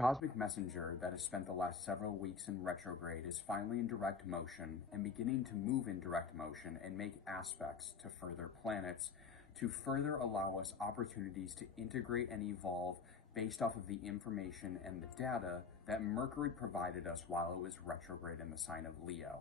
The cosmic messenger that has spent the last several weeks in retrograde is finally in direct motion and beginning to move in direct motion and make aspects to further planets to further allow us opportunities to integrate and evolve based off of the information and the data that Mercury provided us while it was retrograde in the sign of Leo.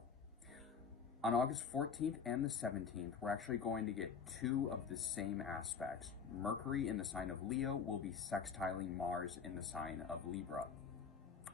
On August 14th and the 17th, we're actually going to get two of the same aspects. Mercury in the sign of Leo will be sextiling Mars in the sign of Libra.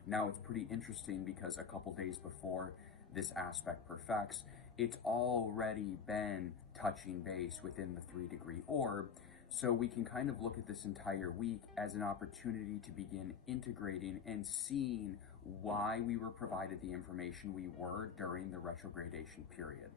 Now, it's pretty interesting because a couple days before this aspect perfects, it's already been touching base within the 3-degree orb. So we can kind of look at this entire week as an opportunity to begin integrating and seeing why we were provided the information we were during the retrogradation period.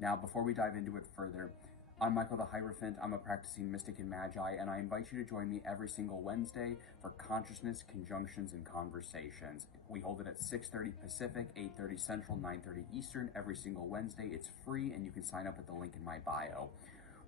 Now, before we dive into it further, I'm Michael the Hierophant. I'm a practicing mystic and magi, and I invite you to join me every single Wednesday for consciousness, conjunctions, and conversations. We hold it at 6:30 Pacific, 8:30 Central, 9:30 Eastern every single Wednesday. It's free, and you can sign up at the link in my bio.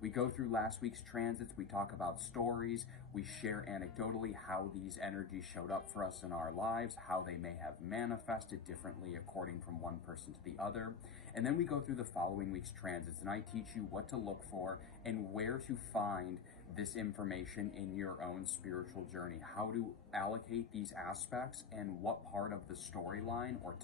We go through last week's transits, we talk about stories, we share anecdotally how these energies showed up for us in our lives, how they may have manifested differently according from one person to the other. And then we go through the following week's transits and I teach you what to look for and where to find this information in your own spiritual journey, how to allocate these aspects and what part of the storyline or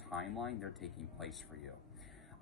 timeline they're taking place for you.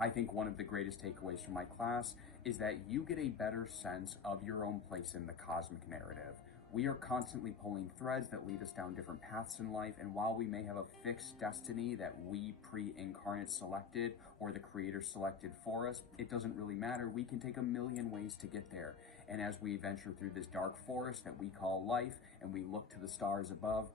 I think one of the greatest takeaways from my class is that you get a better sense of your own place in the cosmic narrative. We are constantly pulling threads that lead us down different paths in life, and while we may have a fixed destiny that we pre-incarnate selected or the creator selected for us, it doesn't really matter. We can take a million ways to get there. And as we venture through this dark forest that we call life and we look to the stars above,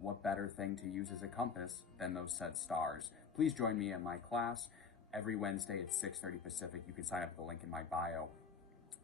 what better thing to use as a compass than those said stars? Please join me in my class every Wednesday at 6:30 Pacific. You can sign up at the link in my bio.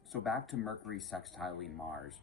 So back to Mercury sextiling Mars.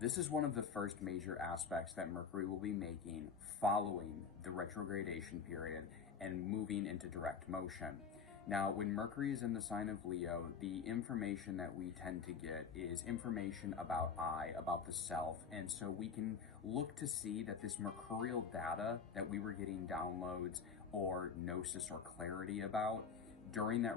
This is one of the first major aspects that Mercury will be making following the retrogradation period and moving into direct motion. Now, when Mercury is in the sign of Leo, the information that we tend to get is information about about the self. And so we can look to see that this mercurial data that we were getting downloads or gnosis or clarity about during that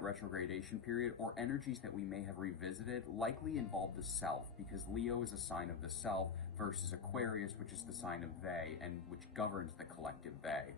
retrogradation period, or energies that we may have revisited, likely involve the self, because Leo is a sign of the self versus Aquarius, which is the sign of they and which governs the collective they.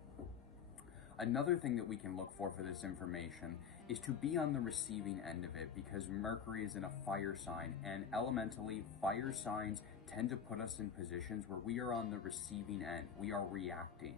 Another thing that we can look for this information is to be on the receiving end of it, because Mercury is in a fire sign, and elementally fire signs tend to put us in positions where we are on the receiving end. We are reacting,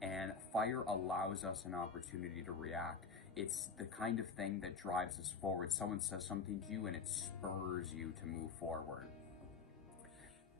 and fire allows us an opportunity to react. It's the kind of thing that drives us forward. Someone says something to you and it spurs you to move forward.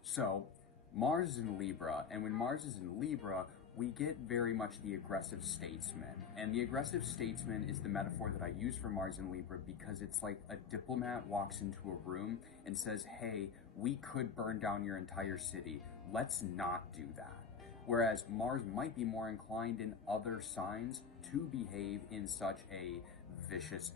So Mars is in Libra, and when Mars is in Libra, we get very much the aggressive statesman. And the aggressive statesman is the metaphor that I use for Mars in Libra because it's like a diplomat walks into a room and says, hey, we could burn down your entire city. Let's not do that. Whereas Mars might be more inclined in other signs to behave in such a vicious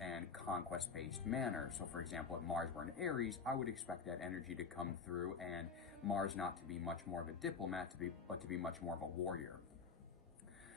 and conquest-based manner. So for example, if Mars were in Aries, I would expect that energy to come through and Mars not to be much more of a diplomat, but to be much more of a warrior.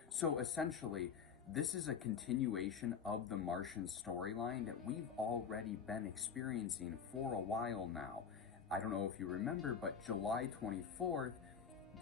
So essentially, this is a continuation of the Martian storyline that we've already been experiencing for a while now. I don't know if you remember, but July 24th,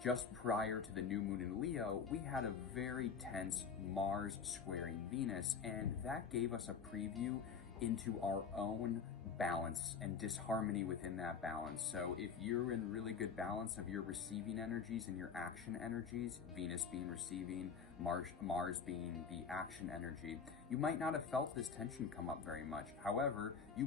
just prior to the new moon in Leo, we had a very tense Mars squaring Venus, and that gave us a preview into our own balance and disharmony within that balance. So if you're in really good balance of your receiving energies and your action energies, Venus being receiving, Mars being the action energy, you might not have felt this tension come up very much. However, you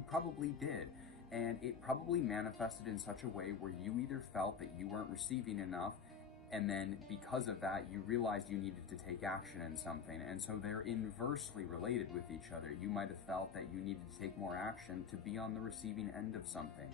probably did. And it probably manifested in such a way where you either felt that you weren't receiving enough, and then because of that, you realized you needed to take action in something. And so they're inversely related with each other. You might have felt that you needed to take more action to be on the receiving end of something.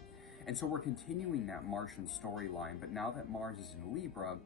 And so we're continuing that Martian storyline, but now that Mars is in Libra,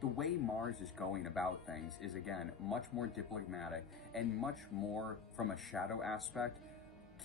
the way Mars is going about things is, again, much more diplomatic and much more from a shadow aspect,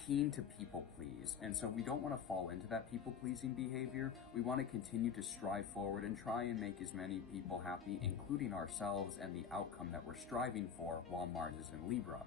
keen to people please. And so we don't want to fall into that people pleasing behavior. We want to continue to strive forward and try and make as many people happy, including ourselves and the outcome that we're striving for while Mars is in Libra.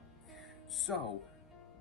So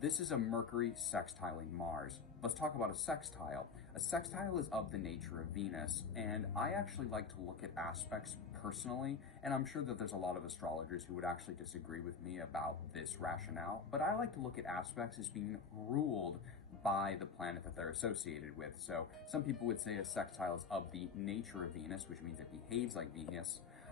this is a Mercury sextiling Mars. Let's talk about a sextile. A sextile is of the nature of Venus, and I actually like to look at aspects personally, and I'm sure that there's a lot of astrologers who would actually disagree with me about this rationale, but I like to look at aspects as being ruled by the planet that they're associated with. So some people would say a sextile is of the nature of Venus, which means it behaves like Venus.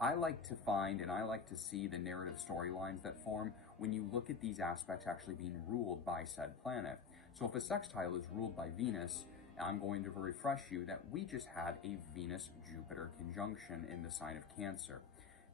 I like to find and I like to see the narrative storylines that form when you look at these aspects actually being ruled by said planet. So if a sextile is ruled by Venus, I'm going to refresh you that we just had a Venus-Jupiter conjunction in the sign of Cancer.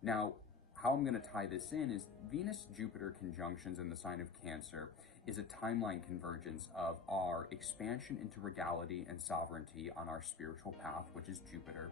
Now, how I'm going to tie this in is Venus-Jupiter conjunctions in the sign of Cancer is a timeline convergence of our expansion into regality and sovereignty on our spiritual path, which is Jupiter,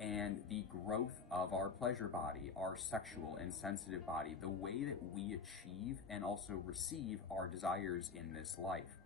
and the growth of our pleasure body, our sexual and sensitive body, the way that we achieve and also receive our desires in this life.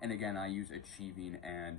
And again, I use achieving and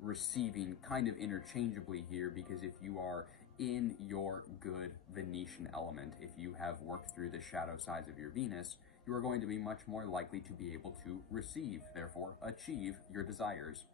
receiving kind of interchangeably here, because if you are in your good Venetian element, if you have worked through the shadow sides of your Venus, you are going to be much more likely to be able to receive, therefore achieve your desires.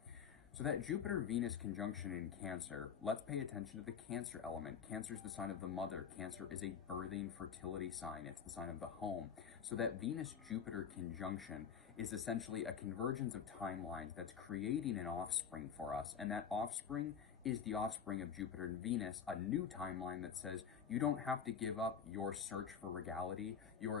So that Jupiter-Venus conjunction in Cancer, let's pay attention to the Cancer element. Cancer is the sign of the mother. Cancer is a birthing fertility sign. It's the sign of the home. So that Venus-Jupiter conjunction is essentially a convergence of timelines that's creating an offspring for us. And that offspring is the offspring of Jupiter and Venus, a new timeline that says you don't have to give up your search for regality, your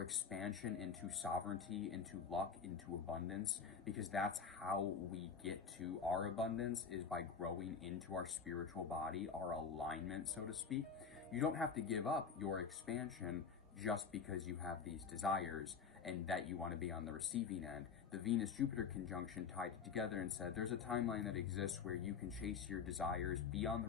expansion into sovereignty, into luck, into abundance, because that's how we get to our abundance, is by growing into our spiritual body, our alignment, so to speak. You don't have to give up your expansion just because you have these desires and that you want to be on the receiving end. The Venus-Jupiter conjunction tied it together and said there's a timeline that exists where you can chase your desires, be on the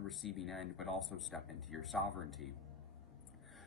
receiving end, but also step into your sovereignty.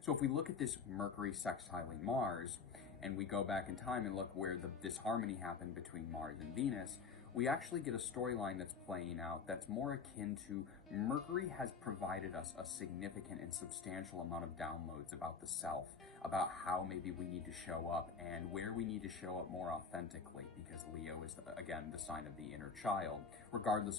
So if we look at this Mercury sextiling Mars, and we go back in time and look where the disharmony happened between Mars and Venus, we actually get a storyline that's playing out that's more akin to Mercury has provided us a significant and substantial amount of downloads about the self, about how maybe we need to show up and where we need to show up more authentically, because Leo is, again, the sign of the inner child, regardless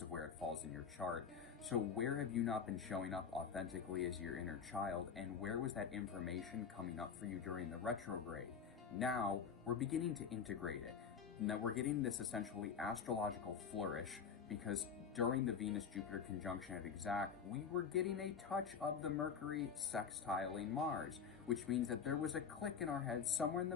of where it falls in your chart. So where have you not been showing up authentically as your inner child, and where was that information coming up for you during the retrograde? Now we're beginning to integrate it. Now we're getting this essentially astrological flourish, because during the Venus-Jupiter conjunction at exact, we were getting a touch of the Mercury sextiling Mars, which means that there was a click in our heads somewhere in the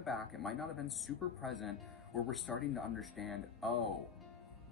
back, it might not have been super present, where we're starting to understand, oh,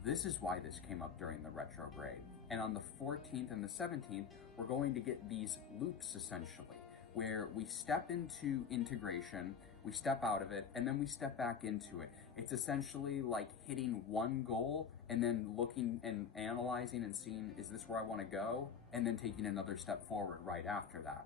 this is why this came up during the retrograde. And on the 14th and the 17th, we're going to get these loops essentially, where we step into integration, we step out of it, and then we step back into it. It's essentially like hitting one goal and then looking and analyzing and seeing, is this where I want to go? And then taking another step forward right after that.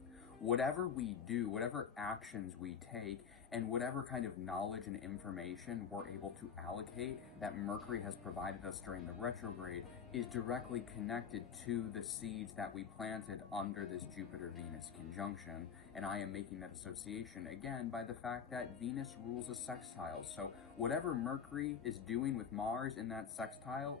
Whatever we do, whatever actions we take, and whatever kind of knowledge and information we're able to allocate that Mercury has provided us during the retrograde is directly connected to the seeds that we planted under this Jupiter-Venus conjunction. And I am making that association, again, by the fact that Venus rules a sextile. So whatever Mercury is doing with Mars in that sextile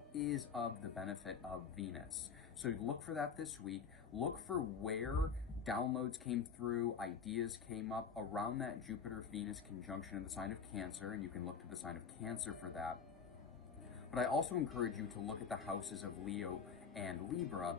is of the benefit of Venus. So look for that this week. Look for where downloads came through, ideas came up around that Jupiter-Venus conjunction in the sign of Cancer, and you can look to the sign of Cancer for that. But I also encourage you to look at the houses of Leo and Libra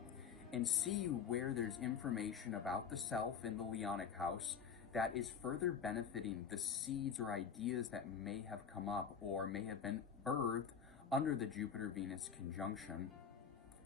and see where there's information about the self in the Leonic house that is further benefiting the seeds or ideas that may have come up or may have been birthed under the Jupiter-Venus conjunction,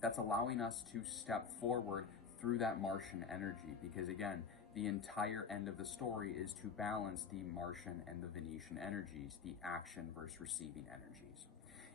that's allowing us to step forward through that Martian energy, because again, the entire end of the story is to balance the Martian and the Venetian energies, the action versus receiving energies.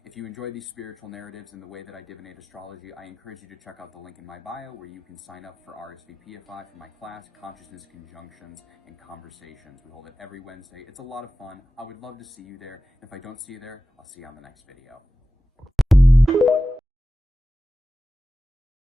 If you enjoy these spiritual narratives and the way that I divinate astrology, I encourage you to check out the link in my bio where you can sign up for RSVPFI for my class, Consciousness Conjunctions and Conversations. We hold it every Wednesday. It's a lot of fun. I would love to see you there. If I don't see you there, I'll see you on the next video.